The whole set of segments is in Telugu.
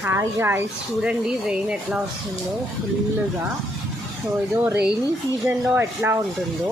హాయ్ గాయ్స్, చూడండి రెయిన్ ఎట్లా వస్తుందో ఫుల్గా. సో ఇదో రెయినీ సీజన్లో ఎట్లా ఉంటుందో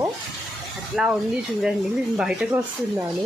అట్లా ఉంది చూడండి. నేను బయటకు వస్తున్నాను,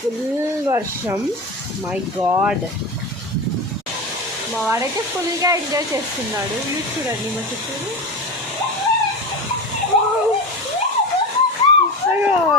ఫుల్ వర్షం. మై గాడ్, మా వాడైతే ఫుల్గా ఎంజాయ్ చేస్తున్నాడు. వ్యూ చూడండి మా చుట్టూ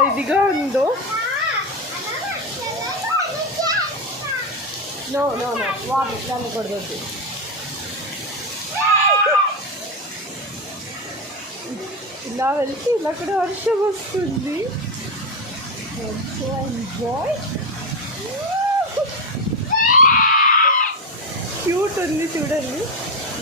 ఇదిగా ఉందో. నో నో నో వాటర్ చల్లకూడదు. ఇలా వెళ్తే ఇలా కూడా వర్షం వస్తుంది. ఎంజాయ్. క్యూట్ ఉంది చూడండి.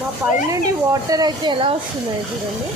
మా పైనుండి వాటర్ అయితే ఎలా వస్తున్నాయి చూడండి.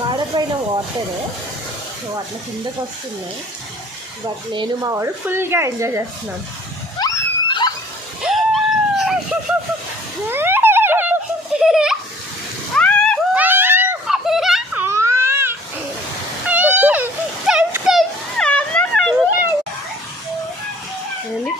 మాడపైన వాటరే, సో అట్లా కిందకు వస్తున్నాయి. బట్ నేను మా వాడు ఫుల్గా ఎంజాయ్ చేస్తున్నాను.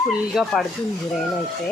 ఫుల్గా పడుతుంది రెయిన్ అయితే.